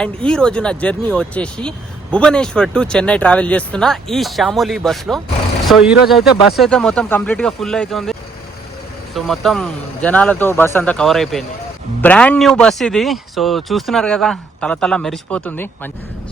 And ఈ రోజు నా జర్నీ వచ్చేసి భువనేశ్వర్ టు చెన్నై ట్రావెల్ చేస్తున్నా ఈ షామోలీ బస్లో. సో ఈ రోజు అయితే బస్ అయితే మొత్తం కంప్లీట్గా ఫుల్ అవుతుంది. సో మొత్తం జనాలతో బస్ అంతా కవర్ అయిపోయింది. బ్రాండ్ న్యూ బస్ ఇది. సో చూస్తున్నారు కదా, తల మెరిసిపోతుంది.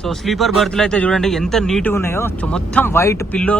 సో స్లీపర్ బర్త్లు అయితే చూడండి ఎంత నీట్గా ఉన్నాయో. సో మొత్తం వైట్ పిల్లో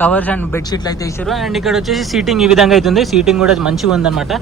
కవర్స్ అండ్ బెడ్షీట్లు అయితే ఇచ్చారు. అండ్ ఇక్కడ వచ్చేసి సీటింగ్ ఈ విధంగా అవుతుంది. సీటింగ్ కూడా మంచిగా ఉందన్నమాట.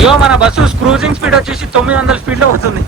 ఇగో మన బస్సు క్రూజింగ్ స్పీడ్ వచ్చేసి 900 స్పీడ్లో అవుతుంది.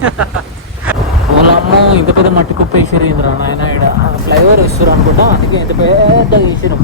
ఓలమ్మో, ఇంత పెద్ద మట్టి కుప్ప వేసారు ఇంద్ర నాయన. ఇక్కడ ఫ్లైఓవర్ వేస్తారు అనుకుంటా, అందుకే ఇంత పెద్దగా వేసారు.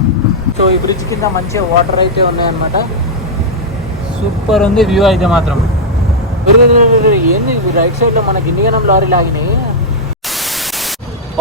సో ఈ బ్రిడ్జ్ కింద మంచిగా వాటర్ అయితే ఉన్నాయన్నమాట. సూపర్ ఉంది వ్యూ అయితే మాత్రం. ఏంది రైట్ సైడ్ లో మనకి ఇండియన్ లారీ లాగినాయి.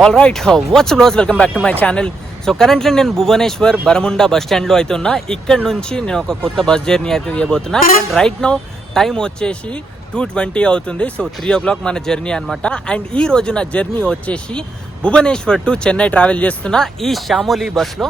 ఆల్ రైట్, వాట్స్ బ్లాస్, welcome back to my channel. So currently నేను భువనేశ్వర్ బరముండా బస్ స్టాండ్లో అయితే ఉన్నా. ఇక్కడ నుంచి నేను ఒక కొత్త బస్ జర్నీ అయితే చేయబోతున్నా. అండ్ రైట్ నౌ టైం వచ్చేసి 2:20 అవుతుంది. సో 3 o'clock మన జర్నీ అనమాట. అండ్ ఈ రోజు నా జర్నీ వచ్చేసి భువనేశ్వర్ టు చెన్నై ట్రావెల్ చేస్తున్నా ఈ షామోలీ బస్లో.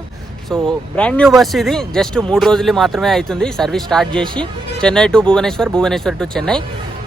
సో బ్రాండ్ న్యూ బస్ ఇది. జస్ట్ 3 రోజులు మాత్రమే అవుతుంది సర్వీస్ స్టార్ట్ చేసి. Chennai to Bhubaneswar, Bhubaneswar to Chennai.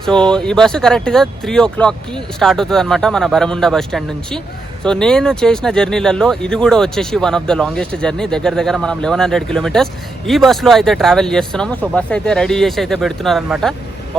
So ఈ బస్సు కరెక్ట్గా 3 o'clockకి స్టార్ట్ అవుతుంది అనమాట మన బరముండా బస్ స్టాండ్ నుంచి. సో నేను చేసిన జర్నీలలో ఇది కూడా వచ్చేసి one of the longest journey. దగ్గర మనం 1100 kilometers ఈ బస్లో అయితే ట్రావెల్ చేస్తున్నాము. సో బస్ అయితే రెడీ చేసి అయితే పెడుతున్నారనమాట.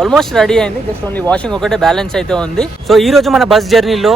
ఆల్మోస్ట్ రెడీ అయింది, జస్ట్ ఓన్లీ వాషింగ్ ఒకటే బ్యాలెన్స్ అయితే ఉంది. సో ఈ రోజు మన బస్ జర్నీలో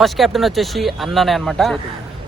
ఫస్ట్ కెప్టెన్ వచ్చేసి అన్ననే అనమాట.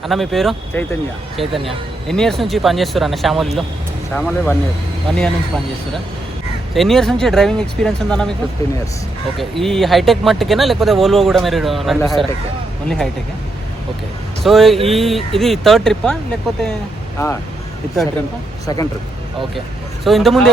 అన్న మీ పేరు? చైతన్య. ఎన్ని ఇయర్స్ నుంచి పనిచేస్తారు అన్న షామోలీలో? 1 year నుంచి పనిచేస్తారా? ఎన్ని ఇయర్స్ నుంచి డ్రైవింగ్ ఎక్స్పీరియన్స్ ఉందన్న మీకు? 15 years. ఓకే. ఈ హైటెక్ మట్టుకేనా లేకపోతే ఓల్వో కూడా మీరు నడిపిస్తారా? Only hitech. ఓకే. సో ఇది థర్డ్ ట్రిప్పా లేకపోతే? Third trip, second trip. Okay. So ఇంతకుముందు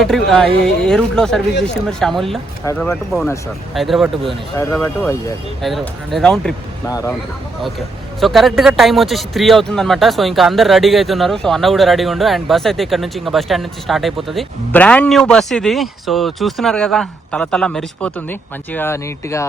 ఏ రూట్లో సర్వీస్ చేసి మీరు షామోలీలో? హైదరాబాద్ టు భువనేశ్వర్, హైదరాబాద్ టు వైజాగ్, అంటే రౌండ్ ట్రిప్. ఓకే. సో కరెక్ట్గా టైం వచ్చేసి 3 అవుతుంది అనమాట. సో ఇంకా అందరు రెడీగా అవుతున్నారు. సో అన్న కూడా రెడీగా ఉండు. అండ్ బస్ అయితే ఇక్కడ నుంచి ఇంకా బస్ స్టాండ్ నుంచి స్టార్ట్ అయిపోతుంది. బ్రాండ్ న్యూ బస్ ఇది. సో చూస్తున్నారు కదా, తల మెరిసిపోతుంది. మంచిగా నీట్గా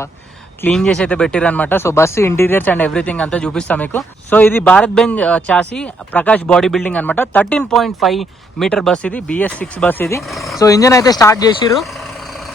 క్లీన్ చేసి అయితే పెట్టారు అనమాట. So bus interiors and everything అంతా చూపిస్తాం మీకు. సో ఇది Bharat Benz chassis Prakash body building అనమాట. 13.5 meter బస్ ఇది, BS6 బస్ ఇది. సో ఇంజన్ అయితే స్టార్ట్ చేసిరు.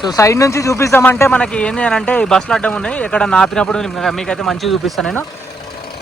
సో సైడ్ నుంచి చూపిస్తామంటే మనకి ఏంటి అని అంటే ఈ బస్సులు అడ్డం ఉన్నాయి. ఎక్కడ నాపినప్పుడు మీకైతే మంచిగా చూపిస్తాను నేను.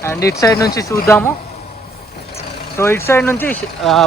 అండ్ ఇటు సైడ్ నుంచి చూద్దాము. సో ఇటు సైడ్ నుంచి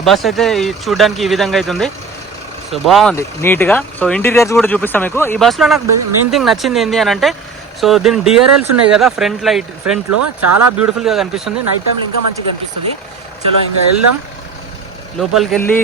బస్ అయితే చూడడానికి ఈ విధంగా అవుతుంది. సో బాగుంది నీట్గా. సో ఇంటీరియర్స్ కూడా చూపిస్తాం మీకు. ఈ బస్సులో నాకు మెయిన్ థింగ్ నచ్చింది ఏంటి అని అంటే, సో దీని DRLs ఉన్నాయి కదా ఫ్రంట్లో చాలా బ్యూటిఫుల్గా కనిపిస్తుంది. నైట్ టైంలో ఇంకా మంచిగా కనిపిస్తుంది. చలో ఇంకా వెళ్దాం, లోపలికి వెళ్ళి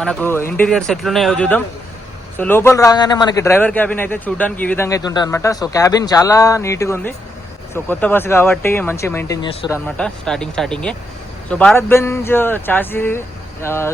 మనకు ఇంటీరియర్స్ ఎట్లున్నాయో చూద్దాం. సో లోపల రాగానే మనకి డ్రైవర్ క్యాబిన్ అయితే చూడడానికి ఈ విధంగా అయితే ఉంటుంది అనమాట. సో క్యాబిన్ చాలా నీట్గా ఉంది. సో కొత్త బస్సు కాబట్టి మంచిగా మెయింటైన్ చేస్తారు అనమాట స్టార్టింగే. So Bharat Benz chassis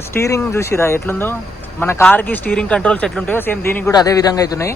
steering చూసిరా ఎట్లుందో, మన కార్కి స్టీరింగ్ కంట్రోల్స్ ఎట్లుంటాయో సేమ్ దీనికి కూడా అదే విధంగా అవుతున్నాయి.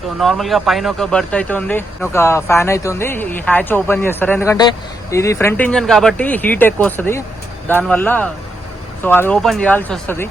సో నార్మల్గా పైన ఒక బర్త్ అయితే ఉంది, ఒక ఫ్యాన్ అయితే ఉంది. ఈ హ్యాచ్ ఓపెన్ చేస్తారు ఎందుకంటే ఇది ఫ్రంట్ ఇంజన్ కాబట్టి హీట్ ఎక్కువ వస్తుంది దానివల్ల. సో అది ఓపెన్ చేయాల్సి వస్తుంది.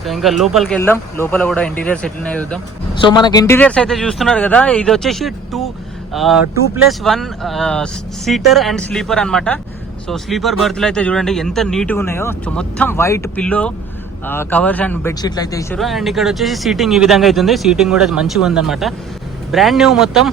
సో ఇంకా లోపలికి వెళ్దాం, లోపల కూడా ఇంటీరియర్స్ ఎట్లున్నాయో చూద్దాం. సో మనకి ఇంటీరియర్స్ అయితే చూస్తున్నారు కదా, ఇది వచ్చేసి 2+1 సీటర్ అండ్ స్లీపర్ అనమాట. సో స్లీపర్ బర్త్లు అయితే చూడండి ఎంత నీట్గా ఉన్నాయో. సో మొత్తం వైట్ పిల్లో కవర్స్ అండ్ బెడ్షీట్లు అయితే ఇచ్చారు. అండ్ ఇక్కడ వచ్చేసి సీటింగ్ ఈ విధంగా అవుతుంది. సీటింగ్ కూడా మంచిగా ఉందన్నమాట. బ్రాండ్ న్యూ మొత్తం.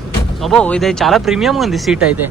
అబ్బో ఇది చాలా ప్రీమియం ఉంది సీట్ అయితే.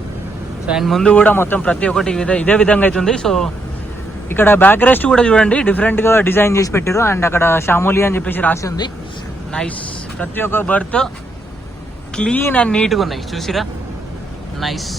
సో అండ్ ముందు కూడా మొత్తం ప్రతి ఒక్కటి ఇదే విధంగా అవుతుంది. సో ఇక్కడ బ్యాక్ రెస్ట్ కూడా చూడండి డిఫరెంట్గా డిజైన్ చేసి పెట్టారు. అండ్ అక్కడ షామోలీ అని చెప్పేసి రాసి ఉంది. నైస్. ప్రతి ఒక్క బర్త్ క్లీన్ అండ్ నీట్గా ఉన్నాయి చూసిరా. నైస్,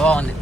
బాగుంది.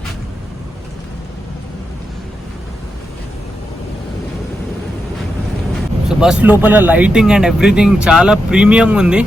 సో బస్ లోపల లైటింగ్ అండ్ ఎవ్రీథింగ్ చాలా ప్రీమియం ఉంది.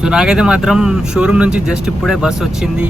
సో నాకైతే మాత్రం షోరూమ్ నుంచి జస్ట్ ఇప్పుడే బస్ వచ్చింది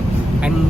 అండ్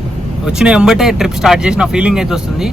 వచ్చిన వెంబటే ట్రిప్ స్టార్ట్ చేసిన ఫీలింగ్ అయితే వస్తుంది.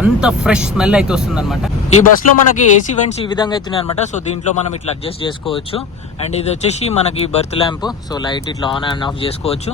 అంత ఫ్రెష్ స్మెల్ అయితే వస్తుంది అనమాట. ఈ బస్ లో మనకి AC వెంట్స్ ఈ విధంగా అవుతున్నాయి అనమాట. సో దీంట్లో మనం ఇట్లా అడ్జస్ట్ చేసుకోవచ్చు. అండ్ ఇది వచ్చేసి మనకి బర్త్ ల్యాంప్. సో లైట్ ఇట్లా ఆన్ అండ్ ఆఫ్ చేసుకోవచ్చు.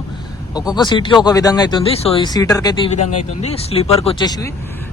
ఒక్కొక్క సీట్ కి ఒక విధంగా అవుతుంది. సో ఈ సీటర్ కి అయితే ఈ విధంగా అవుతుంది, స్లీపర్ కి వచ్చేసి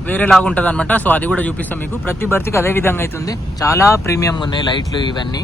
వేరే లాగా ఉంటుంది అనమాట. సో అది కూడా చూపిస్తాం మీకు. ప్రతి బర్త్ కి అదే విధంగా అవుతుంది. చాలా ప్రీమియం ఉన్నాయి లైట్లు ఇవన్నీ.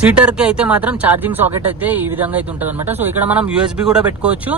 సీటర్ కి అయితే మాత్రం ఛార్జింగ్ సాకెట్ అయితే ఈ విధంగా అయితే ఉంటుంది అనమాట. సో ఇక్కడ మనం USB కూడా పెట్టుకోవచ్చు.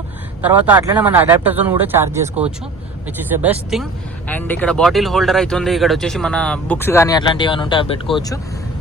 తర్వాత అట్లనే మన అడాప్టర్ తో కూడా ఛార్జ్ చేసుకోవచ్చు, which is the best thing. And ఇక్కడ బాటిల్ హోల్డర్ అవుతుంది. ఇక్కడ వచ్చేసి మన బుక్స్ కానీ అట్లాంటివి ఏమైనా ఉంటే అవి పెట్టుకోవచ్చు.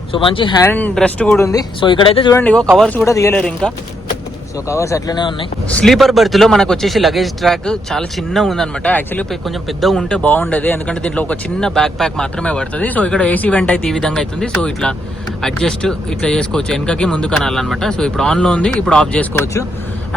సో మంచి హ్యాండ్ రెస్ట్ కూడా ఉంది. సో ఇక్కడైతే చూడండి, కవర్స్ కూడా తీయలేరు ఇంకా. సో కవర్స్ అట్లనే ఉన్నాయి. స్లీపర్ బర్త్ లో మనకు వచ్చేసి లగేజ్ ట్రాక్ చాలా చిన్నగా ఉందన్నమాట. యాక్చువల్లీ కొంచెం పెద్దగా ఉంటే బాగుండేది, ఎందుకంటే దీంట్లో ఒక చిన్న బ్యాక్ ప్యాక్ మాత్రమే పడుతుంది. సో ఇక్కడ ఏసీ వెంట్ అయితే ఈ విధంగా అవుతుంది. సో ఇట్లా అడ్జస్ట్ ఇట్లా చేసుకోవచ్చు, వెనకకి ముందు కనాలన్నమాట. సో ఇప్పుడు ఆన్ లో ఉంది, ఇప్పుడు ఆఫ్ చేసుకోవచ్చు.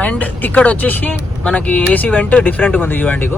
అండ్ ఇక్కడ వచ్చేసి మనకి ఏసీ వెంట్ డిఫరెంట్గా ఉంది చూడండి.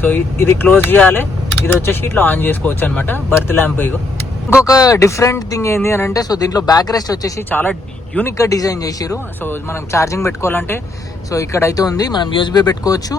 సో ఇది క్లోజ్ చేయాలి, ఇది వచ్చేసి ఇట్లా ఆన్ చేసుకోవచ్చు అనమాట. Birth lamp. ఇంకొక డిఫరెంట్ థింగ్ ఏంది అని అంటే, సో దీంట్లో బ్యాక్ రెస్ట్ వచ్చేసి చాలా యూనిక్ గా డిజైన్ చేసారు. సో మనం ఛార్జింగ్ పెట్టుకోవాలంటే సో ఇక్కడ అయితే ఉంది, మనం యూఎస్బీ పెట్టుకోవచ్చు.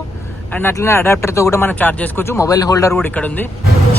అండ్ అట్లనే అడాప్టర్ తో కూడా మనం ఛార్జ్ చేసుకోవచ్చు. మొబైల్ హోల్డర్ కూడా ఇక్కడ ఉంది.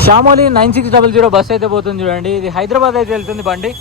షామోలి 9600 బస్ అయితే పోతుంది చూడండి. ఇది హైదరాబాద్ అయితే వెళ్తుంది బండి.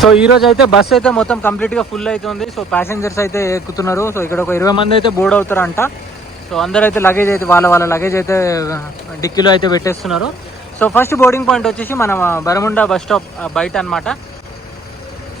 సో ఈ రోజు అయితే బస్ అయితే మొత్తం కంప్లీట్ గా ఫుల్ అవుతుంది. సో ప్యాసింజర్స్ అయితే ఎక్కుతున్నారు. సో ఇక్కడ ఒక 20 మంది అయితే బోర్డ్ అవుతారంట. సో అందరూ అయితే లగేజ్ అయితే వాళ్ళ లగేజ్ అయితే డిక్కీలో అయితే పెట్టేస్తున్నారు. సో ఫస్ట్ బోర్డింగ్ పాయింట్ వచ్చేసి మన బరముండా బస్ స్టాప్ బయట అనమాట.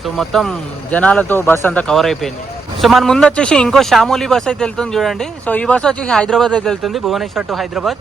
సో మొత్తం జనాలతో బస్ అంతా కవర్ అయిపోయింది. సో మన ముందు వచ్చేసి ఇంకో షామోలి బస్ అయితే వెళ్తుంది చూడండి. సో ఈ బస్ వచ్చేసి హైదరాబాద్ అయితే వెళ్తుంది, భువనేశ్వర్ టు హైదరాబాద్.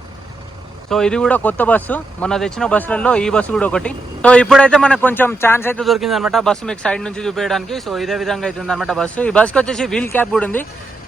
సో ఇది కూడా కొత్త బస్సు, మొన్న తెచ్చిన బస్సులలో ఈ బస్సు కూడా ఒకటి. సో ఇప్పుడైతే మనకు కొంచెం ఛాన్స్ అయితే దొరికింది అనమాట బస్సు మీకు సైడ్ నుంచి చూపించడానికి. సో ఇదే విధంగా అయితే ఉందన్నమాట బస్సు. ఈ బస్కి వచ్చేసి వీల్ క్యాప్ కూడా ఉంది,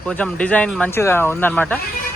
కొంచెం డిజైన్ మంచిగా ఉందన్నమాట.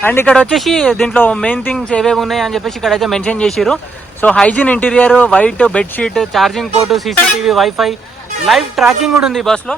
అండ్ ఇక్కడ వచ్చేసి దీంట్లో మెయిన్ థింగ్స్ ఏవేవి ఉన్నాయి అని చెప్పేసి ఇక్కడ అయితే మెన్షన్ చేసిరు. So hygiene interior, white bedsheet, charging port, CCTV, wifi, live tracking కూడా ఉంది బస్ లో.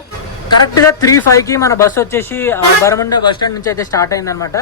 కరెక్ట్ గా 3:05 మన బస్సు వచ్చేసి బరముండా బస్ స్టాండ్ నుంచి అయితే స్టార్ట్ అయింది అనమాట.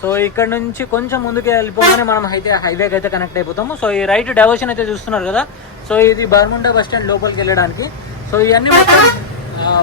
సో ఇక్కడ నుంచి కొంచెం ముందుకు వెళ్ళిపోగానే మనం అయితే హైవేకి అయితే కనెక్ట్ అయిపోతాము. సో ఈ రైట్ డైవర్షన్ అయితే చూస్తున్నారు కదా. సో ఇది బరముండా బస్ స్టాండ్ లోపలికి వెళ్ళడానికి. సో ఇవన్నీ మొత్తం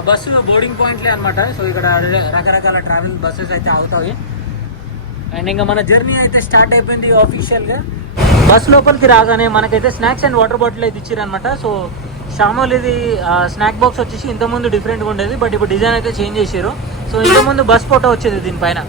బస్సు బోర్డింగ్ పాయింట్లే అనమాట. సో ఇక్కడ రకరకాల ట్రావెల్ బస్సెస్ అయితే అవుతాయి. అండ్ ఇంకా మన జర్నీ అయితే స్టార్ట్ అయిపోయింది ఆఫీషియల్ గా. బస్ లోపలికి రాగానే మనకైతే స్నాక్స్ అండ్ వాటర్ బాటిల్ అయితే ఇచ్చారనమాట. సో షామోలిది స్నాక్ బాక్స్ వచ్చేసి ఇంతకుముందు డిఫరెంట్గా ఉండేది, బట్ ఇప్పుడు డిజైన్ అయితే చేంజ్ చేశారు. సో ఇంతకుముందు బస్ ఫోటో వచ్చేది దీనిపైన,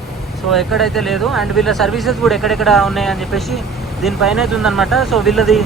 సో ఎక్కడైతే లేదు. అండ్ వీళ్ళ సర్వీసెస్ కూడా ఎక్కడెక్కడ ఉన్నాయని చెప్పేసి దీనిపైన అయితే ఉందన్నమాట. సో వీళ్ళది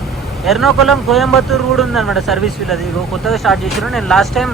ఎర్నాకుళం, కోయంబత్తూరు కూడా ఉందన్నమాట సర్వీస్ వీళ్ళది. కొత్తగా స్టార్ట్ చేశారు. నేను లాస్ట్ టైం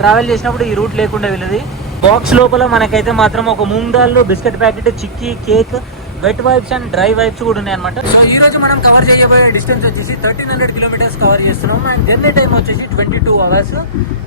ట్రావెల్ చేసినప్పుడు ఈ రూట్ లేకుండా వీళ్ళది. బాక్స్ లోపల మనకైతే మాత్రం ఒక moong dal, biscuit packet, chikki, cake, wet wipes and dry wipes కూడా ఉన్నాయి అనమాట. సో ఈ రోజు మనం కవర్ చేయబోయే డిస్టెన్స్ వచ్చేసి 1300 కిలోమీటర్స్ కవర్ చేస్తున్నాం. అండ్ జర్నీ టైం వచ్చేసి 22 అవర్స్.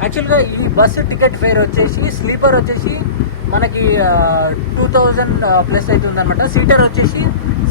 యాక్చువల్గా ఈ బస్సు టికెట్ ఫేర్ వచ్చేసి స్లీపర్ వచ్చేసి మనకి 2000 ప్లస్ అవుతుంది అనమాట. సీటర్ వచ్చేసి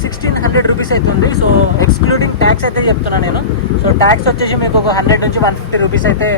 1600 రూపీస్ అవుతుంది. సో ఎక్స్క్లూడింగ్ ట్యాక్స్ అయితే చెప్తున్నాను నేను. సో ట్యాక్స్ వచ్చేసి మీకు ఒక 100 నుంచి 150 రూపీస్ అయితే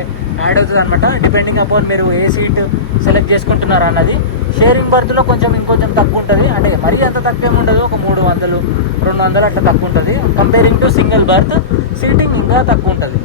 యాడ్ అవుతుంది అనమాట, డిపెండింగ్ అపాన్ మీరు ఏ సీట్ సెలెక్ట్ చేసుకుంటున్నారు అన్నది. షేరింగ్ బర్త్లో కొంచెం ఇంకొంచెం తక్కువ ఉంటుంది, అంటే మరీ అంత తక్కువ ఏమి ఉండదు, ఒక 300, 200 అట్లా తక్కువ ఉంటుంది. Comparing to single birth seating ఇంకా తక్కువ ఉంటుంది.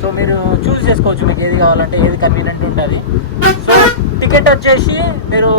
సో మీరు చూస్ చేసుకోవచ్చు మీకు ఏది కావాలంటే, ఏది కన్వీనియంట్ ఉంటుంది. సో టికెట్ వచ్చేసి మీరు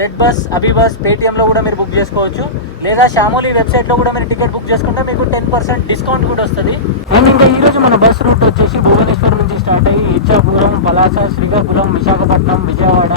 రెడ్ బస్, అభి బస్, పేటిఎంలో కూడా మీరు బుక్ చేసుకోవచ్చు, లేదా షామోలి వెబ్సైట్లో కూడా మీరు టికెట్ బుక్ చేసుకుంటే మీకు 10% డిస్కౌంట్ కూడా వస్తుంది. అండ్ ఇంకా ఈరోజు మన బస్ రూట్ వచ్చేసి భువనేశ్వర్ నుంచి స్టార్ట్ అయ్యి ఇచ్చాపురం, పలాస, శ్రీకాకుళం, విశాఖపట్నం, విజయవాడ,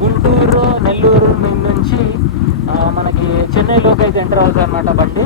గుంటూరు, నెల్లూరు నుంచి మనకి చెన్నైలోకి అయితే ఎంటర్ అవుతుంది అనమాట బండి.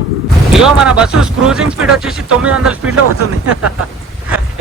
ఇగో మన బస్సు క్రూజింగ్ స్పీడ్ వచ్చేసి 900 స్పీడ్లో అవుతుంది.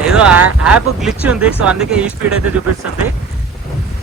ఏదో యాప్ గ్లిచ్ ఉంది, సో అందుకే ఈ స్పీడ్ అయితే చూపిస్తుంది.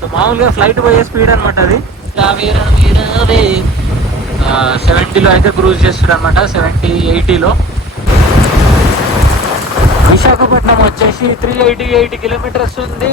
సో మామూలుగా ఫ్లైట్ పోయే స్పీడ్ అనమాట అది. 70లో అయితే క్రూజ్ చేస్తుంది అనమాట, 70, 80లో. విశాఖపట్నం వచ్చేసి 388 కిలోమీటర్స్ ఉంది.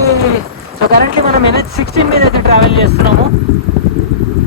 సో కరెంట్లీ మనం NH16 మీద అయితే ట్రావెల్ చేస్తున్నాము.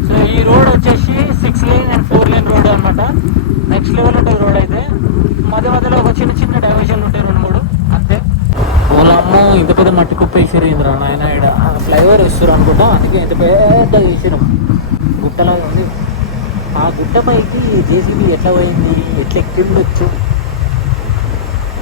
సో ఈ రోడ్ వచ్చేసి 6 లేన్ అండ్ 4 లేన్ రోడ్ అనమాట. నెక్స్ట్ లెవెల్ ఉంటుంది రోడ్ అయితే. మధ్యలో ఒక చిన్న చిన్న డైవర్షన్లు ఉంటాయి, 2-3 అంతే. వాళ్ళమ్మ ఇంత పెద్ద మట్టి కుప్ప వేసారు ఇంద్రా నాయన. ఇక్కడ ఫ్లైఓవర్ వేస్తారు అనుకుంటా, అందుకే ఇంత పెద్ద వేసారు. గుట్టలాగా ఉంది. ఆ గుట్టపైకి జేసీబీ ఎట్లా పోయింది, ఎట్లా ఎక్కిండొచ్చు,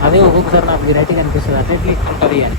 అదే ఒక్కొక్కసారి నాకు వెరైటీగా అనిపిస్తుంది. అట్లా ఉంటుంది అని.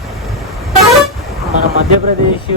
మన మధ్యప్రదేశ్,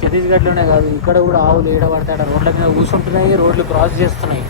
ఛత్తీస్గఢ్లోనే కాదు, ఇక్కడ కూడా ఆవులు ఏడ పడతాడ రోడ్ల మీద కూర్చుంటున్నాయి, రోడ్లు క్రాస్ చేస్తున్నాయి.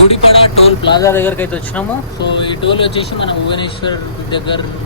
గుడిపడ టోల్ ప్లాజా దగ్గరికి అయితే వచ్చినాము. సో ఈ టోల్ వచ్చేసి మన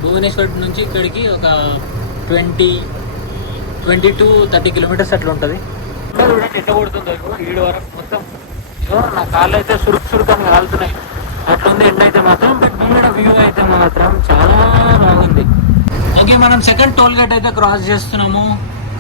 భువనేశ్వర్ నుంచి ఇక్కడికి ఒక 20-30 కిలోమీటర్స్ అట్లా ఉంటుంది. చూడండి ఎట్లా కొడుతుందో ఈడు వరకు మొత్తం. నా కాళ్ళు అయితే సురుకు కాలుతున్నాయి, అట్లుంది ఎండ అయితే మాత్రం. బట్ ఇక్కడ వ్యూ అయితే మాత్రం చాలా బాగుంది. ఓకే, మనం సెకండ్ టోల్ గేట్ అయితే క్రాస్ చేస్తున్నాము.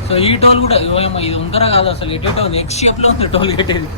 సో సో ఈ టోల్ కూడా ఏమో ఇది ఉందరా కాదు అసలు ఎటేటో ఉంది, ఎక్స్ షేప్ లో ఉంది టోల్ గేట్. ఇది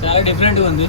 చాలా డిఫరెంట్ గా ఉంది.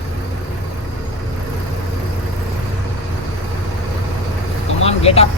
Come on get up.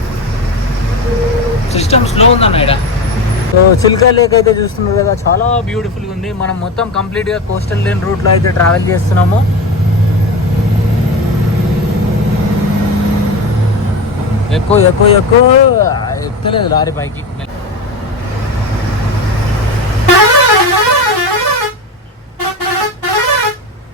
System slow ఉందన్న ఇక్కడ. సో చిల్కా లేక్ అయితే చూస్తున్నారు కదా, చాలా బ్యూటిఫుల్ గా ఉంది. మనం మొత్తం కంప్లీట్ గా కోస్టల్ లేన్ రూట్ లో అయితే ట్రావెల్ చేస్తున్నాము. ఎక్కువ ఎక్కువ ఎక్కువ ఎక్కలేదు లారీ పైకి.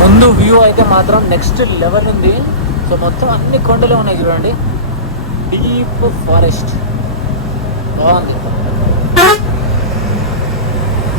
ముందు వ్యూ అయితే మాత్రం నెక్స్ట్ లెవెల్ ఉంది. సో మొత్తం అన్ని కొండలే ఉన్నాయి చూడండి, డీప్ ఫారెస్ట్ బాగుంది.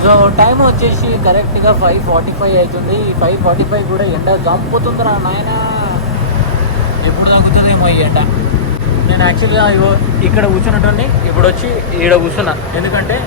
సో టైం వచ్చేసి కరెక్ట్గా 5:45 అవుతుంది. 5:45 కూడా ఎండ చంపుతుందిరా నాయన, ఎప్పుడు తగ్గుతుందేమో ఈ ఎండ. నేను యాక్చువల్గా ఇక్కడ కూర్చున్నట్టు ఇప్పుడు వచ్చి ఈడ కూర్చున్నా, ఎందుకంటే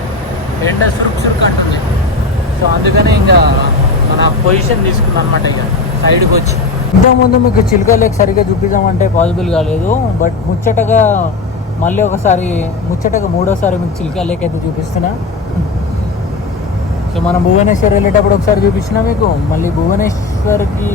ఎండ సురుకు అంటుంది. సో అందుకనే ఇంకా మన పొజిషన్ తీసుకున్నాం అనమాట. ఇక సైడ్కి వచ్చి ఇంతకుముందు మీకు చిల్కా లేక్ సరిగ్గా చూపిద్దామంటే పాసిబుల్ కాలేదు. బట్ ముచ్చటగా మళ్ళీ ఒకసారి మూడోసారి మీకు చిల్కా లేక్ అయితే చూపిస్తున్నా. సో మనం భువనేశ్వర్ వెళ్ళేటప్పుడు ఒకసారి చూపించిన మీకు, మళ్ళీ భువనేశ్వర్కి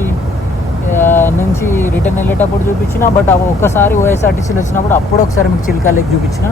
నుంచి రిటర్న్ వెళ్ళేటప్పుడు చూపించిన. బట్ ఒక్కసారి ఓఎస్ఆర్టీసీలో వచ్చినప్పుడు అప్పుడు ఒకసారి మీకు చిల్కా లేక్ చూపించిన.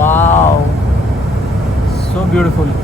Wow, so beautiful.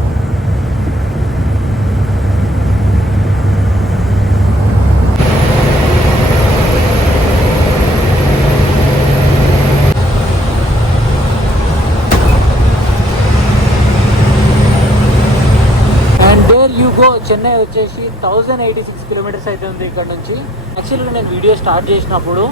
చెన్నై వచ్చేసి 1086 కిలోమీటర్స్ అయితే ఉంది ఇక్కడ నుంచి. యాక్చువల్గా నేను వీడియో స్టార్ట్ చేసినప్పుడు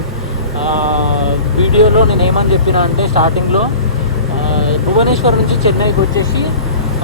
వీడియోలో నేను ఏమని చెప్పినా అంటే స్టార్టింగ్లో భువనేశ్వర్ నుంచి చెన్నైకి వచ్చేసి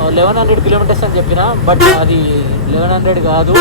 1100 కిలోమీటర్స్ అని చెప్పిన. బట్ అది 1100 కాదు,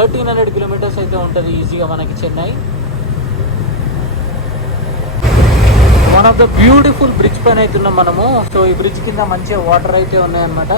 1300 కిలోమీటర్స్ అయితే ఉంటుంది ఈజీగా మనకి Chennai. One of the beautiful bridge పైన అయితే ఉన్నాం మనము. సో ఈ బ్రిడ్జ్ కింద మంచిగా వాటర్ అయితే ఉన్నాయన్నమాట.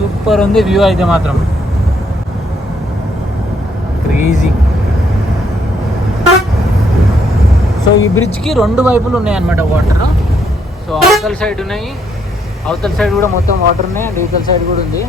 సూపర్ ఉంది వ్యూ అయితే మాత్రం, క్రేజీ. సో ఈ బ్రిడ్జ్కి 2 వైపులు ఉన్నాయన్నమాట వాటర్. సో అవతల సైడ్ ఉన్నాయి, అవతల సైడ్ కూడా మొత్తం వాటర్ ఉన్నాయి, అండ్ ఇవతల సైడ్ కూడా ఉంది.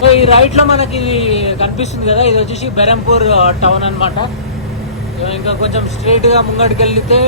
సో ఈ రైట్లో మనకి ఇది కనిపిస్తుంది కదా, ఇది వచ్చేసి బెరంపూర్ టౌన్ అనమాట. ఇంకా కొంచెం స్ట్రైట్గా ముంగడికి వెళ్తే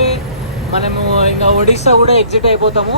మనము ఇంకా ఒడిస్సా కూడా ఎగ్జిట్ అయిపోతాము.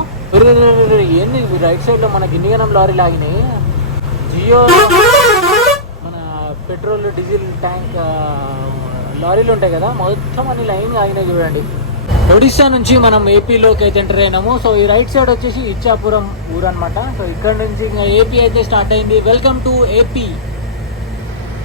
ఏంది రైట్ సైడ్లో మనకి ఇండియన్ లారీలు ఆగినాయి. జియో మన పెట్రోల్ డీజిల్ ట్యాంక్ లారీలు ఉంటాయి కదా, మొత్తం అన్ని లైన్ ఆగినాయి చూడండి. ఒడిస్సా నుంచి మనం ఏపీలోకి అయితే ఎంటర్ అయినాము. సో ఈ రైట్ సైడ్ వచ్చేసి ఇచ్చాపురం ఊరు అనమాట. సో ఇక్కడ నుంచి ఇంకా ఏపీ అయితే స్టార్ట్ అయింది. Welcome to AP,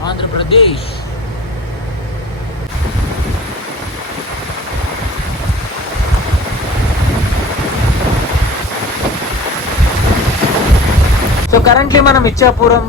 Andhra Pradesh. So currently మనం ఇచ్చాపురం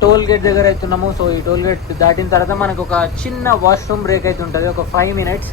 టోల్ గేట్ దగ్గర అవుతున్నాము. సో ఈ టోల్ గేట్ దాటిన తర్వాత మనకు ఒక చిన్న వాష్రూమ్ బ్రేక్ అయితే ఉంటుంది, ఒక 5 minutes.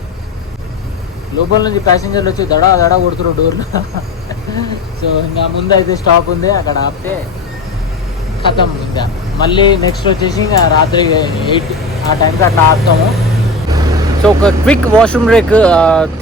లోపల నుంచి ప్యాసింజర్లు వచ్చి దడా కొడుతున్నారు డోర్లు. సో ఇంకా ముందు అయితే స్టాప్ ఉంది, అక్కడ ఆపితే ఖతం. ఇంకా మళ్ళీ నెక్స్ట్ వచ్చేసి ఇంకా రాత్రి 8 ఆ టైంకి అట్లా ఆపుతాము. సో ఒక క్విక్ వాష్రూమ్ బ్రేక్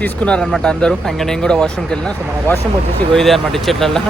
తీసుకున్నారనమాట అందరూ. ఇంకా నేను కూడా వాష్రూమ్కి వెళ్ళినా. సో మన వాష్రూమ్ వచ్చేసి పోయిదే అనమాట చెట్లల్లో.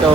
సో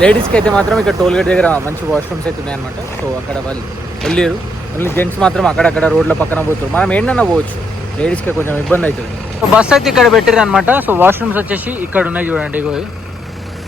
లేడీస్కి అయితే మాత్రం ఇక్కడ టోల్ గేట్ దగ్గర మంచి వాష్రూమ్స్ అయితే ఉన్నాయన్నమాట. సో అక్కడ వాళ్ళు వెళ్ళారు, ఓన్లీ జెంట్స్ మాత్రం అక్కడక్కడ రోడ్ల పక్కన పోతారు. మనం ఏంటన్నా పోవచ్చు, లేడీస్కి కొంచెం ఇబ్బంది అవుతుంది. సో బస్ అయితే ఇక్కడ పెట్టారు అనమాట. సో వాష్రూమ్స్ వచ్చేసి ఇక్కడ ఉన్నాయి చూడండి, ఇగో.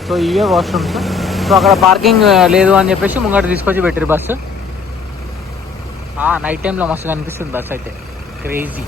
సో ఇవే వాష్రూమ్స్. సో అక్కడ పార్కింగ్ లేదు అని చెప్పేసి ముంగట తీసుకొచ్చి పెట్టారు బస్సు. నైట్ టైంలో మస్తు కనిపిస్తుంది బస్ అయితే, క్రేజీ.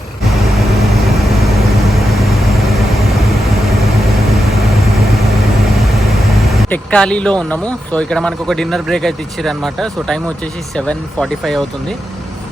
టెక్కాలీలో ఉన్నాము. సో ఇక్కడ మనకు ఒక డిన్నర్ బ్రేక్ అయితే ఇచ్చారు అనమాట. సో టైం వచ్చేసి 7:45 అవుతుంది.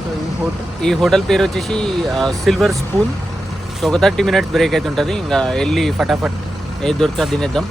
సో ఈ హోటల్ పేరు వచ్చేసి సిల్వర్ స్పూన్. సో ఒక 30 minutes బ్రేక్ అయితే ఉంటుంది. ఇంకా వెళ్ళి ఫటాఫట్ ఏది దొరుకుతా తినేద్దాం.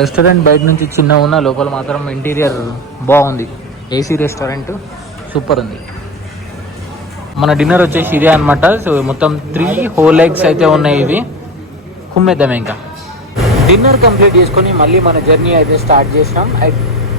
రెస్టారెంట్ బయట నుంచి చిన్న ఉన్న, లోపల మాత్రం ఇంటీరియర్ బాగుంది. ఏసీ రెస్టారెంట్ సూపర్ ఉంది. మన డిన్నర్ వచ్చేసి ఇదే అనమాట. సో మొత్తం 3 whole eggs అయితే ఉన్నాయి. ఇవి కుమ్మేద్దాం. ఇంకా డిన్నర్ కంప్లీట్ చేసుకొని మళ్ళీ మన జర్నీ అయితే స్టార్ట్ చేసినాం.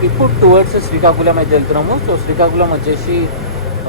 ఇప్పుడు టువర్డ్స్ శ్రీకాకుళం అయితే వెళ్తున్నాము. సో శ్రీకాకుళం వచ్చేసి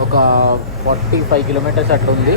ఒక 45 కిలోమీటర్స్ అట్లా ఉంది.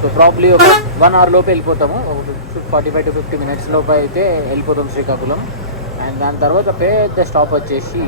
సో ప్రాబ్లీ ఒక 1 hour లోపు వెళ్ళిపోతాము. 45 to 50 minutes లోపు అయితే వెళ్ళిపోతాం శ్రీకాకుళం. అండ్ దాని తర్వాత పెద్ద స్టాప్ వచ్చేసి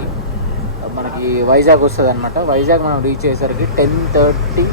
మనకి వైజాగ్ వస్తుంది అనమాట. వైజాగ్ మనం రీచ్ అయ్యేసరికి 10:30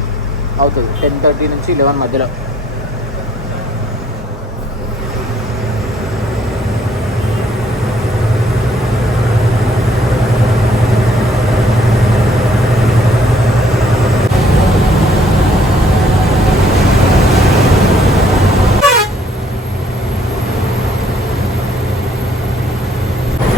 అవుతుంది. 10:30 నుంచి 11 మధ్యలో.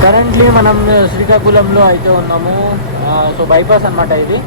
కరెంట్లీ మనం శ్రీకాకుళంలో అయితే ఉన్నాము. సో బైపాస్ అనమాట ఇది.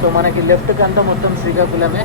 సో మనకి లెఫ్ట్కి అంతా మొత్తం శ్రీకాకుళమే.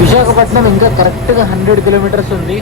విశాఖపట్నం ఇంకా కరెక్ట్గా 100 కిలోమీటర్స్ ఉంది.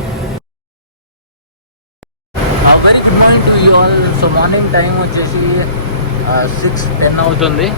Very good morning to you all. So morning time వచ్చేసి 6:10 అవుతుంది.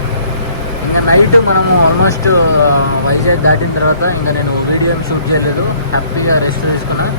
ఇంకా నైట్ మనము ఆల్మోస్ట్ వైజాగ్ దాటిన తర్వాత ఇంకా నేను వీడియో ఏం షూట్ చేయలేదు. హ్యాపీగా రెస్ట్ తీసుకున్నాను.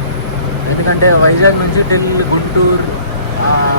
ఎందుకంటే వైజాగ్ నుంచి ఢిల్లీ, గుంటూరు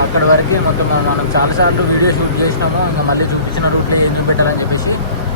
అక్కడ వరకు మొత్తం మనం చాలాసార్లు వీడియో షూట్ చేసినాము. ఇంకా మళ్ళీ చూపించిన రూట్లో ఏం చూపెట్టాలని చెప్పేసి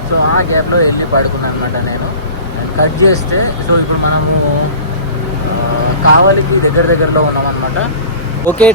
సో ఆ గ్యాప్లో వెళ్ళి పడుకున్నాను అనమాట నేను. కట్ చేస్తే సో ఇప్పుడు మనము కావలికి దగ్గరలో ఉన్నామన్నమాట. ఓకే,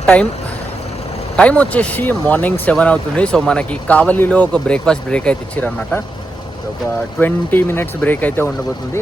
టైం వచ్చేసి మార్నింగ్ 7 అవుతుంది. సో మనకి కావలిలో ఒక బ్రేక్ఫాస్ట్ బ్రేక్ అయితే ఇచ్చారనమాట. ఒక 20 minutes బ్రేక్ అయితే ఉండబోతుంది.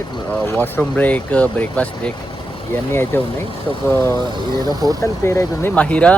వాష్రూమ్ బ్రేక్, బ్రేక్ఫాస్ట్ బ్రేక్ ఇవన్నీ అయితే ఉన్నాయి. సో ఇదేదో హోటల్ పేరు అయితే ఉంది, మహిరా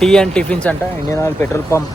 టీ అండ్ టిఫిన్స్ అంట. ఇండియన్ ఆయిల్ పెట్రోల్ పంప్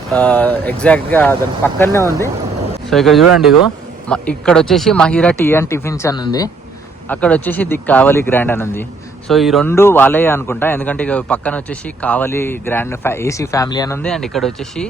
ఎగ్జాక్ట్గా దాని పక్కనే ఉంది. సో ఇక్కడ చూడండి, ఇగో ఇక్కడ వచ్చేసి మహిరా టీ అండ్ టిఫిన్స్ అని ఉంది. అక్కడ వచ్చేసి ది కావలి గ్రాండ్ అని ఉంది. సో ఈ రెండు వాళ్ళే అనుకుంటా, ఎందుకంటే ఇక పక్కన వచ్చేసి కావలి గ్రాండ్ ఏసీ ఫ్యామిలీ అని ఉంది. అండ్ ఇక్కడ వచ్చేసి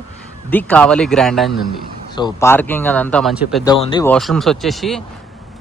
ది కావలి గ్రాండ్ అని ఉంది. సో పార్కింగ్ అదంతా మంచి పెద్ద ఉంది. వాష్రూమ్స్ వచ్చేసి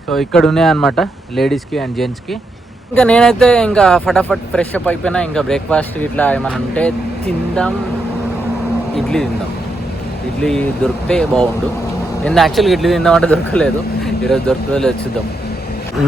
సో ఇక్కడ ఉన్నాయి అనమాట, లేడీస్కి అండ్ జెంట్స్కి. ఇంకా నేనైతే ఇంకా ఫటాఫట్ ఫ్రెష్ అప్ అయిపోయినా. ఇంకా బ్రేక్ఫాస్ట్ ఇట్లా ఏమైనా ఉంటే తిందాం. ఇడ్లీ తిందాం. ఇడ్లీ దొరికితే బాగుండు. నిన్న యాక్చువల్గా ఇడ్లీ తిందామంటే దొరకలేదు. ఈరోజు దొరుకుతుందో లేదు చూద్దాం.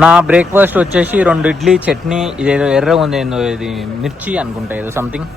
నా బ్రేక్ఫాస్ట్ వచ్చేసి 2 ఇడ్లీ, చట్నీ, ఇదేదో ఎర్రగా ఉంది, ఏందో ఇది మిర్చి అనుకుంటా, ఏదో సంథింగ్.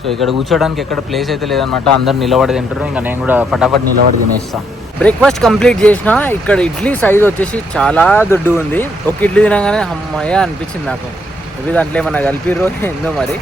సో ఇక్కడ కూర్చోడానికి ఎక్కడ ప్లేస్ అయితే లేదనమాట. అందరు నిలబడి తింటారు. ఇంకా నేను కూడా ఫటాఫట్ నిలబడి తినేస్తాను. బ్రేక్ఫాస్ట్ కంప్లీట్ చేసిన. ఇక్కడ ఇడ్లీ సైజ్ వచ్చేసి చాలా దొడ్డు ఉంది. ఒక ఇడ్లీ తినగానే అమ్మయ్య అనిపించింది నాకు. ఇవి దాంట్లో ఏమన్నా కలిపిర్రో ఏందో మరి.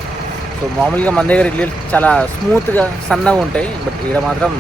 సో మామూలుగా మన దగ్గర ఇడ్లీలు చాలా స్మూత్గా సన్నగా ఉంటాయి, బట్ ఇక్కడ మాత్రం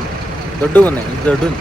దొడ్డుగా ఉన్నాయి. ఇది దొడ్డు ఉంది.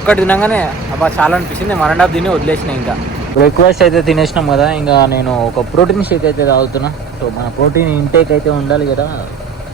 ఒక్కటి తినగానే అబ్బా చాలా అనిపించింది. 1.5 తిని వదిలేసిన. ఇంకా బ్రేక్ఫాస్ట్ అయితే తినేసినాం కదా, ఇంకా నేను ఒక ప్రోటీన్ షేక్ అయితే తాగుతున్నా. సో మన ప్రోటీన్ ఇంటేక్ అయితే ఉండాలి కదా,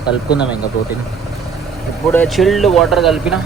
కలుపుకుందాం ఇంకా ప్రోటీన్. ఇప్పుడు చిల్డ్ వాటర్ కలిపిన.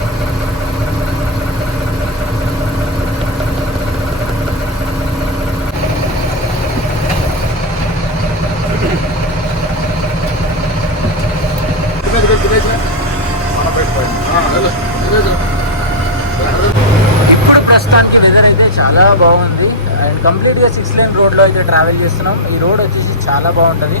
ఇప్పుడు ప్రస్తుతానికి వెదర్ అయితే చాలా బాగుంది. అండ్ కంప్లీట్గా 6 lane రోడ్లో అయితే ట్రావెల్ చేస్తున్నాం. ఈ రోడ్ వచ్చేసి చాలా బాగుంటుంది.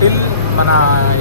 టిల్ మన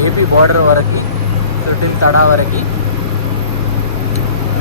ఏపీ బార్డర్ వరకు, టిల్ తడా వరకు.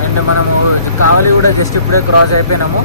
అండ్ మనము కావలి కూడా జస్ట్ ఇప్పుడే క్రాస్ అయిపోయినాము.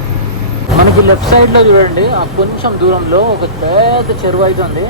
మనకి లెఫ్ట్ సైడ్లో చూడండి, ఆ కొంచెం దూరంలో ఒక పెద్ద చెరువు అయితే ఉంది.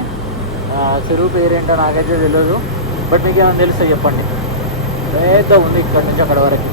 చెరువు పేరేంటో నాకైతే తెలియదు, బట్ మీకు ఏమైనా తెలుసా చెప్పండి. పెద్ద ఉంది ఇక్కడ నుంచి అక్కడ వరకు.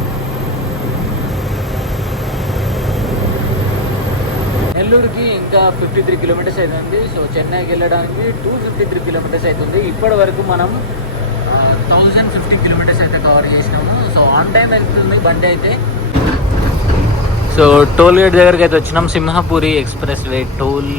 నెల్లూరుకి ఇంకా 53 kilometers అవుతుంది. సో చెన్నైకి వెళ్ళడానికి 253 kilometers అవుతుంది. ఇప్పటి వరకు మనం 1050 kilometers అయితే కవర్ చేసినాము. సో ఆన్ టైం వెళ్తుంది బండి అయితే. సో టోల్ గేట్ దగ్గరికి అయితే వచ్చినాం. Simhapuri expressway toll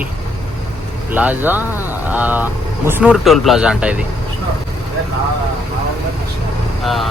plaza, Musnur toll plaza అంట ఇది.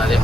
అదే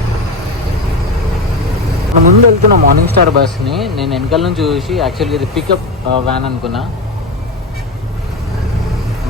ముందు వెళ్తున్న మార్నింగ్ స్టార్ బస్ని నేను వెనకాల నుంచి చూసి యాక్చువల్గా ఇది పికప్ వ్యాన్ అనుకున్నా,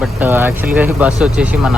బట్ యాక్చువల్గా ఈ బస్సు వచ్చేసి మన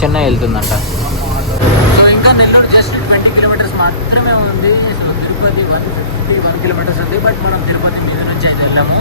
చెన్నై వెళ్తుందంట. సో ఇంకా నెల్లూరు జస్ట్ 20 kilometers మాత్రమే ఉంది. సో తిరుపతి 151 kilometers ఉంది, బట్ మనం తిరుపతి మీద నుంచి అయితే వెళ్ళాము.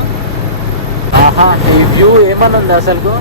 ఆహా, ఈ వ్యూ ఏమన్నా ఉంది అసలు.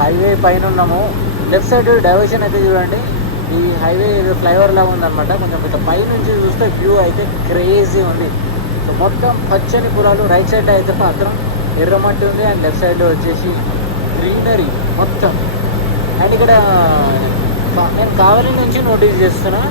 హైవే పైన ఉన్నాము. లెఫ్ట్ సైడ్ డైవర్షన్ అయితే చూడండి, ఈ హైవే ఫ్లైఓవర్ లాగా ఉందన్నమాట. కొంచెం ఇట్లా పై నుంచి చూస్తే వ్యూ అయితే క్రేజీ ఉంది. సో మొత్తం పచ్చని పొలాలు. రైట్ సైడ్ అయితే మాత్రం ఎర్రమట్టి ఉంది, అండ్ లెఫ్ట్ సైడ్ వచ్చేసి గ్రీనరీ మొత్తం. అండ్ ఇక్కడ నేను కావలి నుంచి నోటీస్ చేస్తున్నా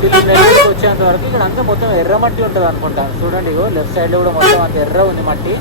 వీళ్ళు నెల్లూరుకి వచ్చేంత వరకు ఇక్కడ అంతా మొత్తం ఎర్ర మట్టి ఉంటుంది అనుకుంటా. చూడండి ఇగో లెఫ్ట్ సైడ్లో కూడా మొత్తం అంత ఎర్ర ఉంది మట్టి,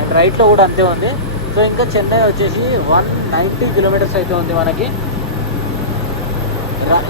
అండ్ రైట్లో కూడా అంతే ఉంది. సో ఇంకా చెన్నై వచ్చేసి 190 కిలోమీటర్స్ అయితే ఉంది మనకి.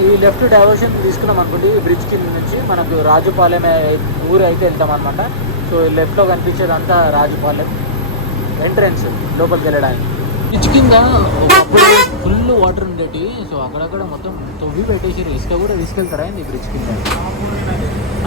ఈ లెఫ్ట్ డైవర్షన్ తీసుకున్నాం అనుకోండి, ఈ బ్రిడ్జ్ కింద నుంచి మనకు రాజుపాలెం ఊరు అయితే వెళ్తాం అనమాట. సో లెఫ్ట్లో కనిపించేది అంతా రాజుపాలెం ఎంట్రన్స్ లోపలికి వెళ్ళడానికి. బ్రిడ్జ్ కింద ఒకప్పుడు ఫుల్ వాటర్ ఉండేటి. సో అక్కడక్కడ మొత్తం తవ్వి పెట్టేసి ఇసుక కూడా తీసుకెళ్తారా ఈ బ్రిడ్జ్ కింద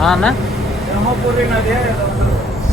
అన్న?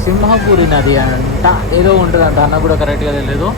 సింహపూరి నది అంట ఏదో ఉంటుంది అంట, అన్న కూడా కరెక్ట్గా తెలియదు.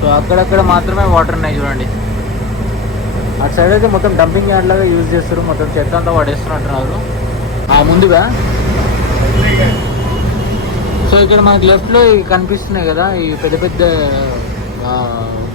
సో అక్కడక్కడ మాత్రమే వాటర్ ఉన్నాయి చూడండి. అటు సైడ్ అయితే మొత్తం డంపింగ్ యార్డ్ లాగా యూజ్ చేస్తారు, మొత్తం చెత్త అంతా పడేస్తున్నట్టున్నారు ముందుగా. సో ఇక్కడ మనకి లెఫ్ట్లో కనిపిస్తున్నాయి కదా ఈ పెద్ద పెద్ద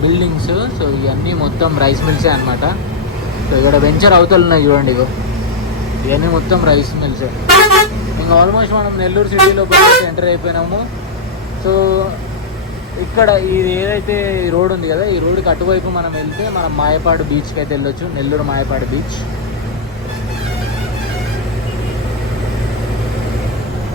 బిల్డింగ్స్. సో ఇవన్నీ మొత్తం రైస్ మిల్సే అనమాట. సో ఇక్కడ వెంచర్ అవతలు ఉన్నాయి చూడండి, ఇగో ఇవన్నీ మొత్తం రైస్ మిల్సే. ఇంకా ఆల్మోస్ట్ మనం నెల్లూరు సిటీలో ఎంటర్ అయిపోయినాము. సో ఇక్కడ ఇది ఏదైతే ఈ రోడ్ ఉంది కదా, ఈ రోడ్కి అటువైపు మనం వెళ్తే మనం మాయపాడు బీచ్కి అయితే వెళ్ళొచ్చు, నెల్లూరు మాయపాడు బీచ్.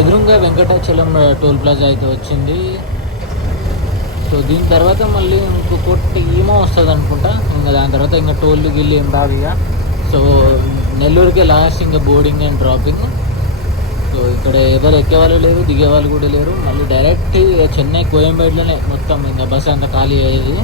ఎదురుగా వెంకటాచలం టోల్ ప్లాజా అయితే వచ్చింది. సో దీని తర్వాత మళ్ళీ ఇంకొకటి ఏమో వస్తుంది అనుకుంటా. ఇంకా దాని తర్వాత ఇంకా టోల్ గిల్లి ఏం రాదు ఇక. సో నెల్లూరుకే లాస్ట్ ఇంకా బోర్డింగ్ అండ్ డ్రాపింగ్. సో ఇక్కడ ఎవరు ఎక్కేవాళ్ళు లేరు, దిగేవాళ్ళు కూడా లేరు. మళ్ళీ డైరెక్ట్ చెన్నై కోయంబేడులోనే మొత్తం ఇంకా బస్సు అంతా ఖాళీ అయ్యేది.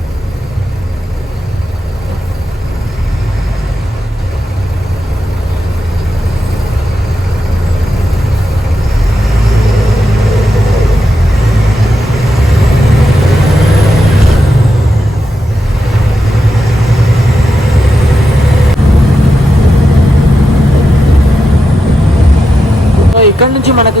ఇక్కడ నుంచి మనకు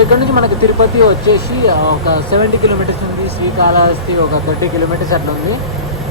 ఇక్కడ నుంచి మనకు తిరుపతి వచ్చేసి ఒక 70 కిలోమీటర్స్ ఉంది, శ్రీకాళహస్తి ఒక 30 కిలోమీటర్స్ అట్లా ఉంది.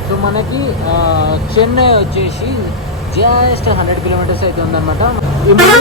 సో మనకి చెన్నై వచ్చేసి జస్ట్ 100 కిలోమీటర్స్ అయితే ఉందన్నమాట. ఇప్పుడు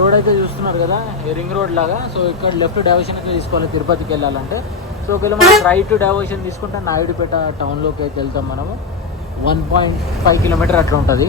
రోడ్ అయితే చూస్తున్నారు కదా రింగ్ రోడ్ లాగా. సో ఇక్కడ లెఫ్ట్ డైవర్షన్ అయితే తీసుకోవాలి తిరుపతికి వెళ్ళాలంటే. సో ఒకవేళ మనం రైట్ డైవర్షన్ తీసుకుంటే నాయుడుపేట టౌన్లోకి అయితే వెళ్తాం మనము. 1.5 కిలోమీటర్ అట్లా ఉంటుంది.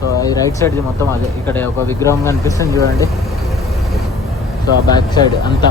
సో ఈ రైట్ సైడ్ది మొత్తం అదే. ఇక్కడ ఒక విగ్రహం కనిపిస్తుంది చూడండి. సో ఆ బ్యాక్ సైడ్ అంతా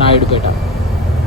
నాయుడుపేట.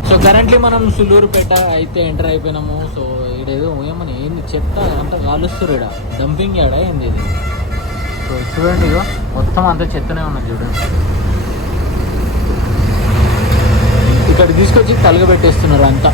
సో కరెంట్లీ మనం సులూరుపేట అయితే ఎంటర్ అయిపోయినాము. సో ఇదేదో ఏమని ఏంది చెత్త అంతా కాలుస్తారు, ఇక్కడ డంపింగ్ యార్డ్ అయింది ఇది. సో చూడండి ఇగో మొత్తం అంతా చెత్తనే ఉన్నది చూడండి. ఇక్కడ తీసుకొచ్చి తలగబెట్టేస్తున్నారు అంతా.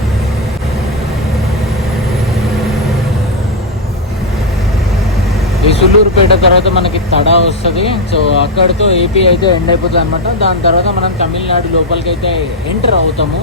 ఈ సుల్లూరుపేట తర్వాత మనకి తడా వస్తుంది. సో అక్కడితో ఏపీ అయితే ఎండ్ అయిపోతుంది అనమాట. దాని తర్వాత మనం తమిళనాడు లోపలికి అయితే ఎంటర్ అవుతాము.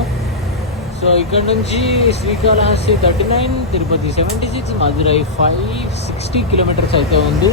సో ఇక్కడ నుంచి శ్రీకాళహస్తి 39, తిరుపతి 76, మధురై 560 కిలోమీటర్స్ అయితే ఉంది.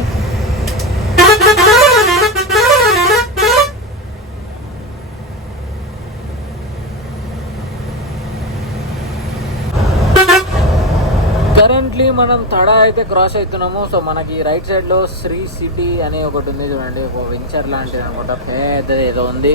కరెంట్లీ మనం తడా అయితే క్రాస్ అవుతున్నాము. సో మనకి రైట్ సైడ్లో శ్రీ సిటీ అనే ఒకటి ఉంది చూడండి, ఒక వెంచర్ లాంటిది అనుకుంటా, పెద్దది ఏదో ఉంది.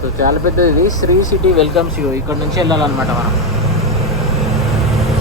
సో చాలా పెద్దది శ్రీ సిటీ వెల్కమ్స్ యూ. ఇక్కడ నుంచి వెళ్ళాలన్నమాట మనం.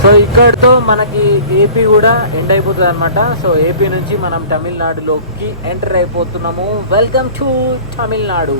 సో ఇక్కడితో మనకి ఏపీ కూడా ఎండ్ అయిపోతుంది అనమాట. సో ఏపీ నుంచి మనం తమిళనాడులోకి ఎంటర్ అయిపోతున్నాము. Welcome to Tamil Nadu.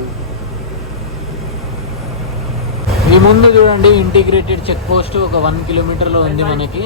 ఈ ముందు చూడండి ఇంటిగ్రేటెడ్ చెక్ పోస్ట్ ఒక 1 కిలోమీటర్లో ఉంది మనకి.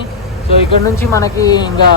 సో ఇక్కడ నుంచి మనకి ఇంకా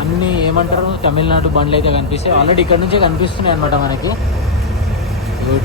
అన్నీ ఏమంటారు తమిళనాడు బండ్లు అయితే కనిపిస్తాయి. ఆల్రెడీ ఇక్కడ నుంచే కనిపిస్తున్నాయి అనమాట మనకి.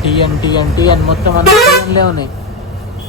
టీఎన్ మొత్తం అన్ని టీఎన్లే ఉన్నాయి.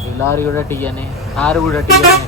ఈ లారీ కూడా టీఎన్, కారు కూడా టీఎన్.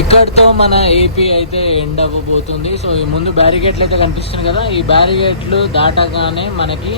ఇక్కడితో మన ఏపీ అయితే ఎండ్ అవ్వబోతుంది. సో ఈ ముందు బ్యారిగేట్లు అయితే కనిపిస్తున్నాయి కదా, ఈ బ్యారిగేట్లు దాటగానే మనకి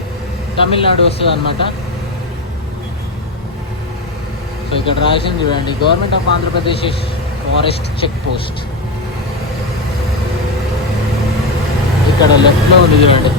తమిళనాడు వస్తుంది అనమాట. సో ఇక్కడ రాసింది చూడండి, government of Andhra Pradesh forest check post. ఇక్కడ లెఫ్ట్లో ఉంది చూడండి.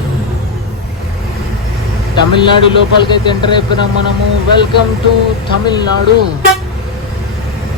తమిళనాడు లోపలికి అయితే ఎంటర్ అయిపోయినాం మనము. Welcome to Tamil Nadu.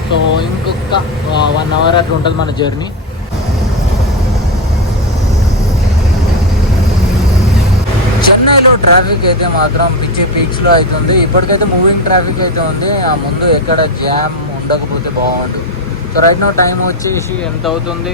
సో ఇంకొక 1 అవర్ అట్లా ఉంటుంది మన జర్నీ. చెన్నైలో ట్రాఫిక్ అయితే మాత్రం పిచ్చి పీక్స్లో అవుతుంది. ఇప్పటికైతే మూవింగ్ ట్రాఫిక్ అయితే ఉంది. ఆ ముందు ఎక్కడ జామ్ ఉండకపోతే బాగుండు. సో రైట్ నో టైం వచ్చేసి ఎంత అవుతుంది,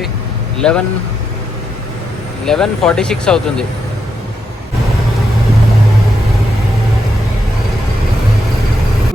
11:46 అవుతుంది.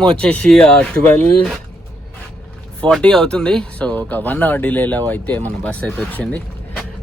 వచ్చేసి 12:40 అవుతుంది. సో ఒక 1 hour డిలేలో అయితే మన బస్ అయితే వచ్చింది.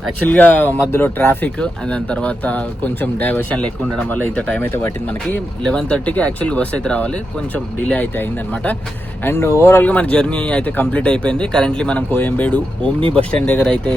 యాక్చువల్గా మధ్యలో ట్రాఫిక్ అండ్ దాని తర్వాత కొంచెం డైవర్షన్లు ఎక్కువ ఉండడం వల్ల ఇంత టైం అయితే పట్టింది మనకి. 11:30కి యాక్చువల్గా బస్ అయితే రావాలి, కొంచెం డిలే అయితే అయిందనమాట. అండ్ ఓవరాల్గా మన జర్నీ అయితే కంప్లీట్ అయిపోయింది. కరెంట్లీ మనం కోయంబేడు ఓమ్ని బస్ స్టాండ్ దగ్గర అయితే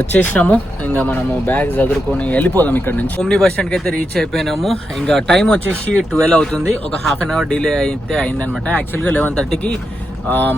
వచ్చేసినాము. ఇంకా మనము బ్యాగ్ చదువుకొని వెళ్ళిపోదాం ఇక్కడ నుంచి. ఓమ్ని బస్ స్టాండ్కి అయితే రీచ్ అయిపోయినాము. ఇంకా టైం వచ్చేసి 12 అవుతుంది. ఒక ½ an hour డిలే అయితే అయిందనమాట. యాక్చువల్గా 11:30కి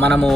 మనము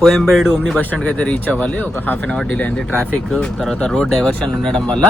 కోయంబేడు ఓమ్ని బస్ స్టాండ్కి అయితే రీచ్ అవ్వాలి. ఒక ½ an hour డిలే అయింది. ట్రాఫిక్ తర్వాత రోడ్ డైవర్షన్ ఉండడం వల్ల.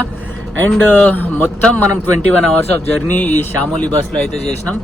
అండ్ మొత్తం మనం 21 hours ఆఫ్ జర్నీ ఈ షామోలి బస్లో అయితే చేసినాం.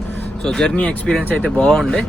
సో జర్నీ ఎక్స్పీరియన్స్ అయితే బాగుండే.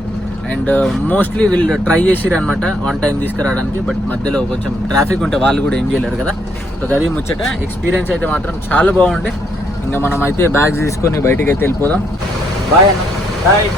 అండ్ మోస్ట్లీ వీళ్ళు ట్రై చేసిరు అనమాట వన్ టైం తీసుకురావడానికి. బట్ మధ్యలో కొంచెం ట్రాఫిక్ ఉంటే వాళ్ళు కూడా ఏం చేయలేరు కదా. సో అది ముచ్చట. ఎక్స్పీరియన్స్ అయితే మాత్రం చాలా బాగుండే. ఇంకా మనం అయితే బ్యాగ్స్ తీసుకొని బయటికి అయితే వెళ్ళిపోదాం. బాయ్ అన్న. బాయ్.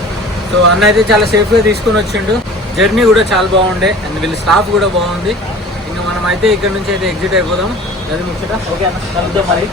సో అన్న అయితే చాలా సేఫ్గా తీసుకొని వచ్చిండు. జర్నీ కూడా చాలా బాగుండే అండ్ వీళ్ళ స్టాఫ్ కూడా బాగుంది. ఇంకా మనం అయితే ఇక్కడ నుంచి అయితే ఎగ్జిట్ అయిపోదాం. అది ముచ్చట. ఓకే అన్న, కలుద్దాం మరి.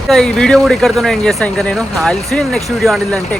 ఇంకా ఈ వీడియో కూడా ఇక్కడితోనే ఎండ్ చేస్తాను. ఇంకా నేను ఐల్ సీ నెక్స్ట్ వీడియో అండి. అంటే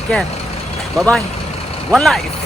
బాయ్. One life.